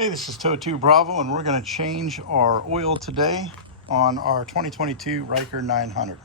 Hey, this is Toe2 Bravo, and we're going to change our oil today on our 2022 RYKER 900.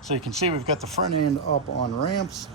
So you can see we've got the front end up on ramps,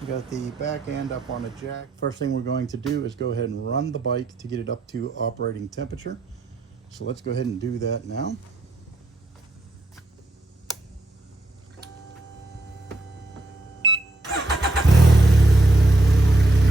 we've got the back end up on a jack. First thing we're going to do is go ahead and run the bike to get it up to operating temperature. So let's go ahead and do that now.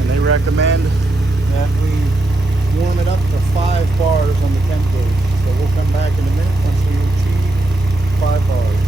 And they recommend that we warm it up to 5 bars on the temp gauge. So we'll come back in a minute once we achieve 5 bars.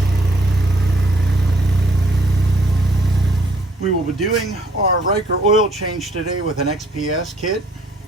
We will be doing our RYKER oil change today with an XPS kit.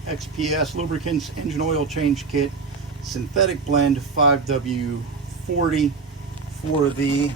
XPS Lubricants Engine Oil Change Kit, synthetic blend 5W40 for the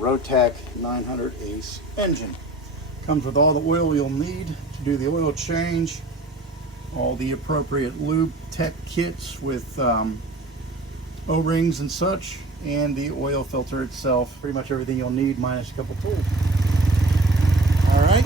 Rotac 900 Ace engine. Comes with all the oil you'll need to do the oil change, all the appropriate lube tech kits with O-rings and such, and the oil filter itself. Pretty much everything you'll need minus a couple tools. Alright,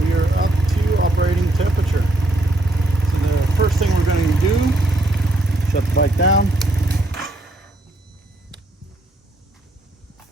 we are up to operating temperature. So the first thing we're going to do, shut the bike down,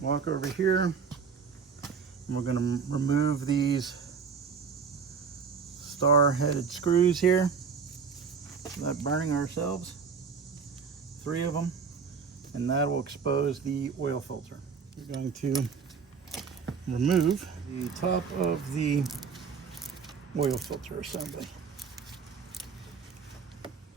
walk over here, and we're going to remove these star-headed screws here without burning ourselves. 3 of them, and that will expose the oil filter. We're going to remove the top of the oil filter assembly.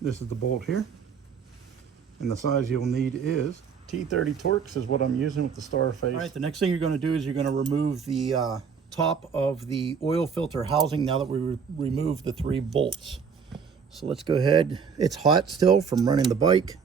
This is the bolt here, and the size you'll need is T30 Torx is what I'm using with the star face. All right, the next thing you're going to do is you're going to remove the top of the oil filter housing now that we remove the 3 bolts. So let's go ahead. It's hot still from running the bike.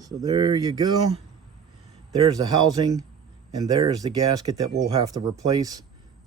So there you go. There's the housing, and there's the gasket that we'll have to replace,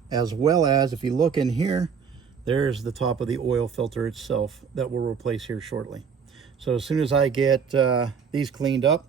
as well as, if you look in here, there's the top of the oil filter itself that we'll replace here shortly. So as soon as I get these cleaned up,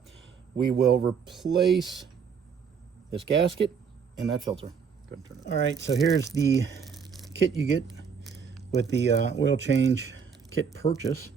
we will replace this gasket and that filter. All right, so here's the kit you get with the oil change kit purchase.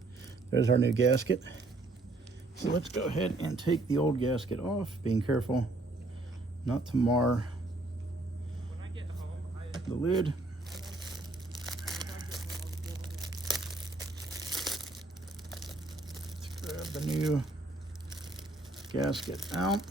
There's our new gasket. So let's go ahead and take the old gasket off, being careful not to mar the lid. Let's grab the new gasket out.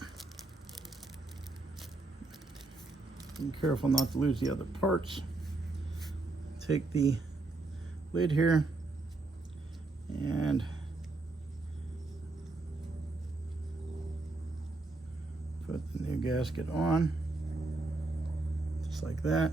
Be careful not to lose the other parts. Take the lid here and put the new gasket on, just like that.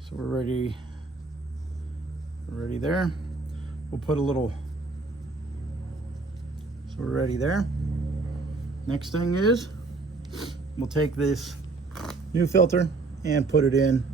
So we're ready there. We'll put a little, so we're ready there. Next thing is we'll take this new filter and put it in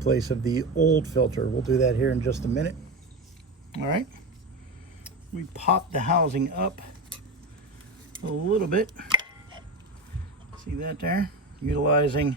place of the old filter. We'll do that here in just a minute. All right, we pop the housing up a little bit. See that there? Utilizing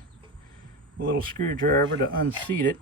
a little screwdriver to unseat it.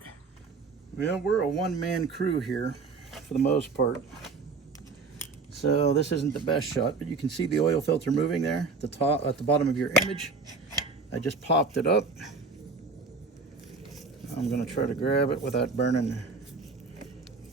Well, we're a one-man crew here for the most part, so this isn't the best shot, but you can see the oil filter moving there at the top, at the bottom of your image. I just popped it up. I'm gonna try to grab it without burning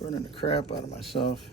the crap out of myself.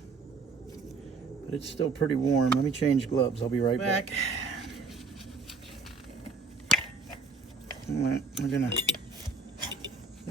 But it's still pretty warm. Let me change gloves. I'll be right back. All right, we're gonna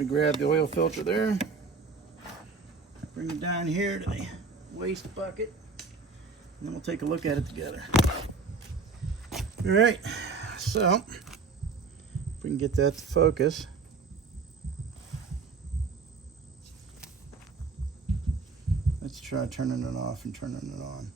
grab the oil filter there. Bring it down here to the waste bucket, and then we'll take a look at it together. All right, so if we can get that to focus. Let's try turning it off and turning it on.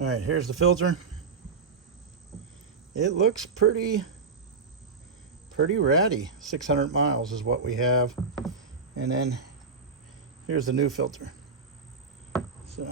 All right, here's the filter. It looks pretty ratty. 600 miles is what we have. And then here's the new filter. So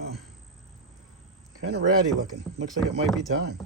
kind of ratty looking. Looks like it might be time.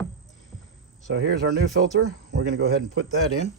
So here's our new filter. We're going to go ahead and put that in.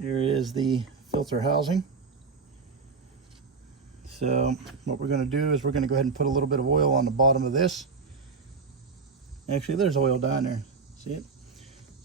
Here is the filter housing. So what we're going to do is we're going to go ahead and put a little bit of oil on the bottom of this. Actually, there's oil down there. See it?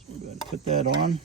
So we're going to put that on.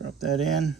Drop that in.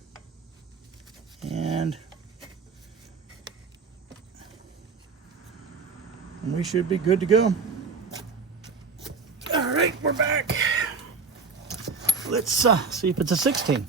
And we should be good to go. All right, we're back. Let's see if it's a 16.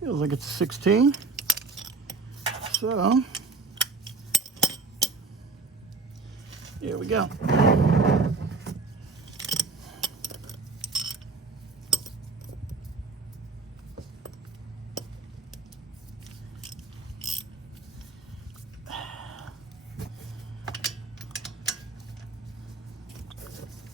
Feels like it's a 16. So, here we go.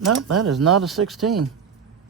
No, that is not a 16.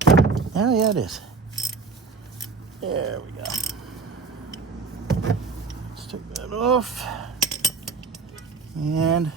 Oh, yeah, it is. There we go. Let's take that off. And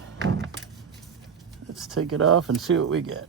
let's take it off and see what we get.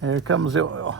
Here comes the oil.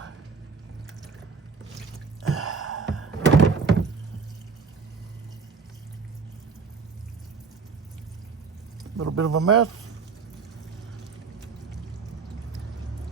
A little bit of a mess,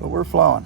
but we're flowing.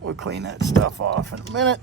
We'll clean that stuff off in a minute.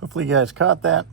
Hopefully you guys caught that.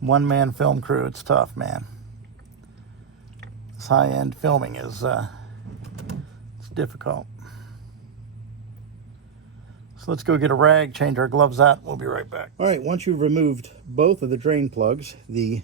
One-man film crew, it's tough, man. This high-end filming is difficult. So let's go get a rag, change our gloves out, we'll be right back. All right, once you've removed both of the drain plugs, the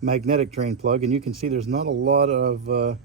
magnetic drain plug, and you can see there's not a lot of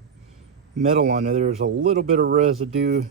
metal on there. There's a little bit of residue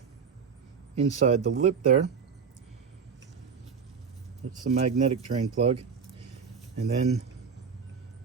inside the lip there. That's the magnetic drain plug. And then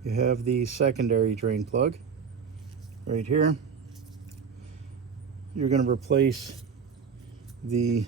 you have the secondary drain plug right here. You're going to replace the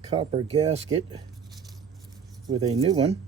copper gasket with a new one.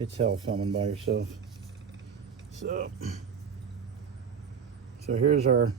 It's hell filming by yourself. So here's our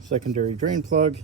secondary drain plug,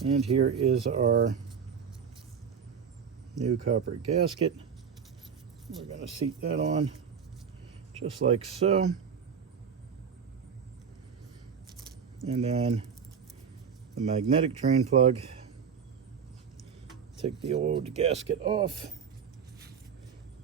and here is our new copper gasket. We're going to seat that on just like so, and then the magnetic drain plug. Take the old gasket off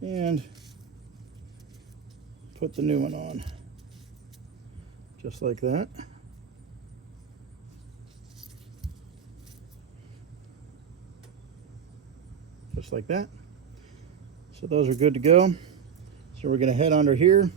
and put the new one on just like that. Just like that. So those are good to go. So we're going to head under here,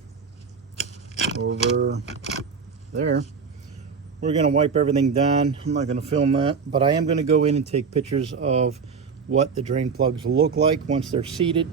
over there. We're going to wipe everything down. I'm not going to film that, but I am going to go in and take pictures of what the drain plugs look like once they're seated,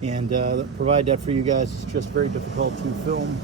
and provide that for you guys. It's just very difficult to film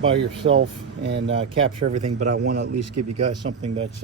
by yourself and capture everything, but I want to at least give you guys something that's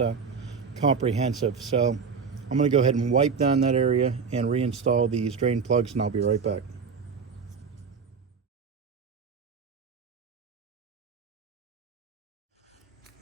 comprehensive. So I'm going to go ahead and wipe down that area and reinstall these drain plugs, and I'll be right back.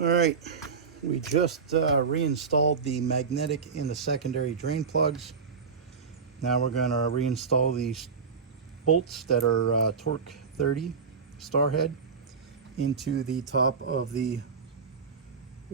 All right, we just reinstalled the magnetic and the secondary drain plugs. Now we're going to reinstall these bolts that are torque 30 star head into the top of the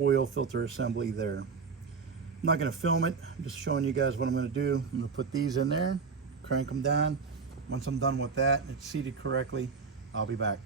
oil filter assembly there. I'm not going to film it, I'm just showing you guys what I'm going to do. I'm going to put these in there, crank them down. Once I'm done with that and it's seated correctly, I'll be back.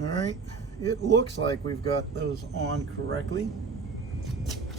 All right, it looks like we've got those on correctly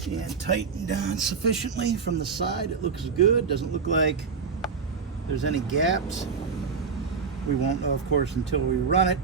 and tightened down sufficiently from the side. It looks good, doesn't look like there's any gaps. We won't know, of course, until we run it.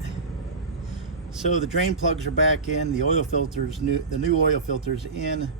So the drain plugs are back in, the oil filters, the new oil filters in,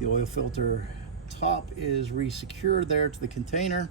The oil filter top is re-secured there to the container.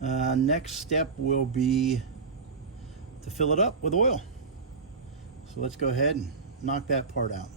Next step will be to fill it up with oil. So let's go ahead and knock that part out.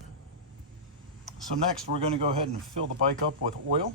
So next we're going to go ahead and fill the bike up with oil.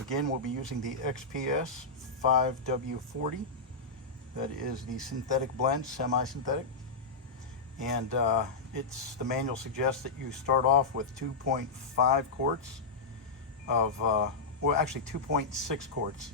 Again, we'll be using the XPS 5W40. That is the synthetic blend, semi-synthetic. And the manual suggests that you start off with 2.5 quarts of, well actually 2.6 quarts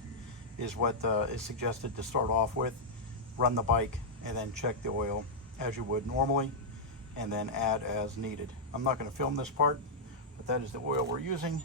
is what is suggested to start off with. Run the bike and then check the oil as you would normally, and then add as needed. I'm not going to film this part, but that is the oil we're using,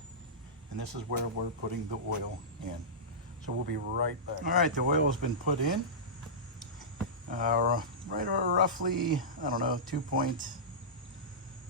and this is where we're putting the oil in. So we'll be right back. All right, the oil has been put in. Right roughly, I don't know,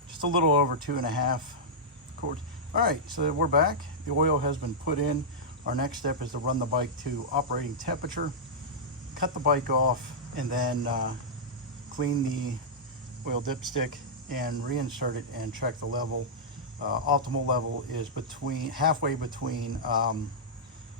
just a little over 2.5 quarts. All right, so we're back. The oil has been put in. Our next step is to run the bike to operating temperature, cut the bike off, and then clean the oil dipstick and reinsert it and check the level. Optimal level is halfway between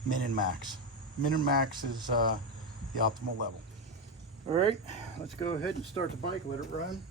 min and max. Min and max is the optimal level. All right, let's go ahead and start the bike, let it run.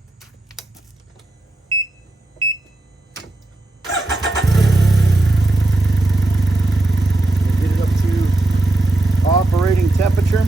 We'll get it up to operating temperature.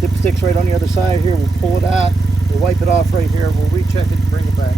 Dipstick's right on the other side here. We'll pull it out. We'll wipe it off right here. We'll recheck it and bring it back.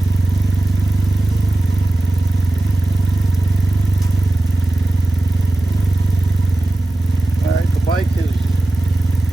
All right, the bike has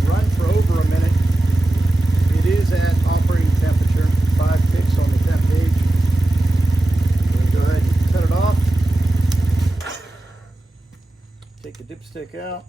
run for over a minute. It is at operating temperature, 5 ticks on the temp gauge. We'll go ahead and cut it off. Take the dipstick out.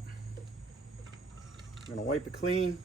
We're going to wipe it clean.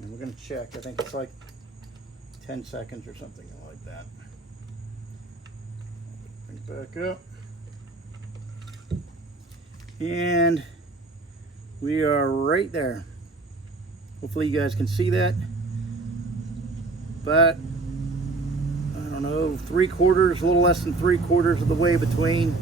And we're going to check. I think it's like 10 seconds or something like that. Bring it back up. And we are right there. Hopefully you guys can see that. But I don't know, a little less than 3/4 of the way between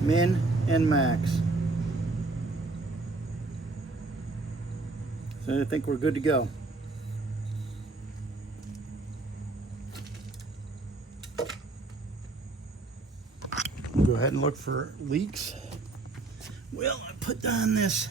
min and max. So I think we're good to go. We'll go ahead and look for leaks. Well, I put down this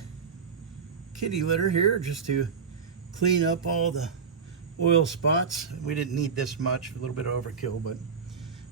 kitty litter here just to clean up all the oil spots. We didn't need this much, a little bit of overkill, but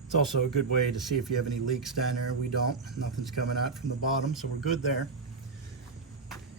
it's also a good way to see if you have any leaks down there. We don't. Nothing's coming out from the bottom, so we're good there.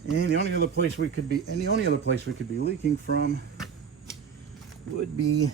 And the only other place we could be leaking from would be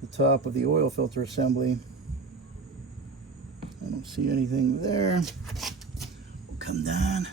the top of the oil filter assembly. I don't see anything there. We'll come down,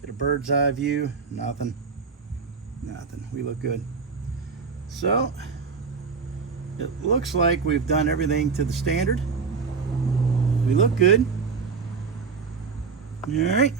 get a bird's eye view. Nothing. We look good. So it looks like we've done everything to the standard. We look good. All right.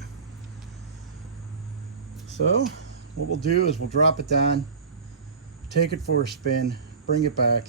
So what we'll do is we'll drop it down, take it for a spin, bring it back,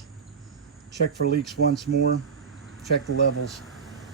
check for leaks once more, check the levels,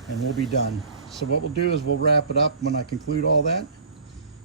and we'll be done. So what we'll do is we'll wrap it up when I conclude all that.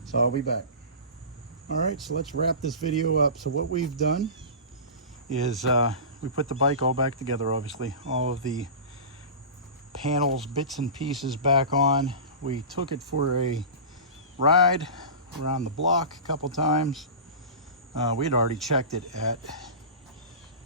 So I'll be back. All right, so let's wrap this video up. So what we've done is we put the bike all back together, obviously. All of the panels, bits and pieces back on. We took it for a ride around the block a couple times. We'd already checked it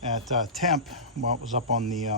at temp while it was up on the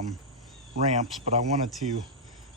ramps, but I wanted to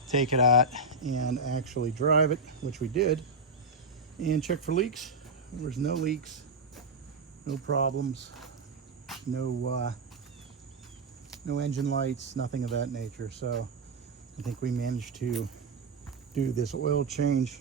take it out and actually drive it, which we did, and check for leaks. There's no leaks, no problems, no engine lights, nothing of that nature. So I think we managed to do this oil change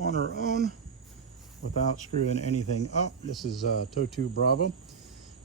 on our own without screwing anything up. This is Totu Bravo.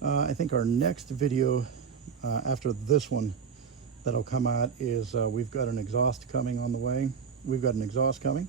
I think our next video after this one that'll come out is we've got an exhaust coming on the way. We've got an exhaust coming,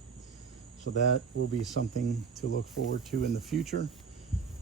so that will be something to look forward to in the future.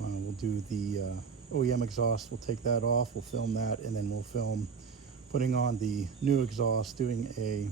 We'll do the OEM exhaust. We'll take that off, we'll film that, and then we'll film putting on the new exhaust, doing a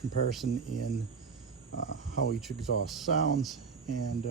comparison in how each exhaust sounds, and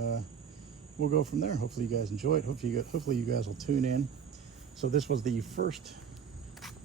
we'll go from there. Hopefully you guys enjoy it. Hopefully you guys will tune in. So this was the first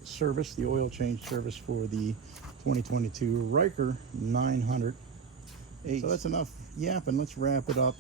service, the oil change service for the 2022 RYKER 900. So that's enough yapping. Let's wrap it up.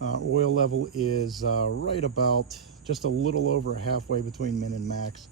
Oil level is right about just a little over halfway between min and max,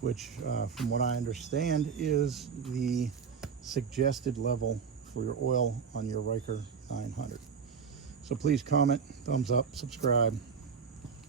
which from what I understand is the suggested level for your oil on your RYKER 900. So please comment, thumbs up, subscribe,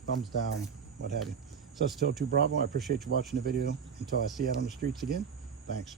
thumbs down, what have you. So that's Still 2 Bravo. I appreciate you watching the video. Until I see you out on the streets again, thanks.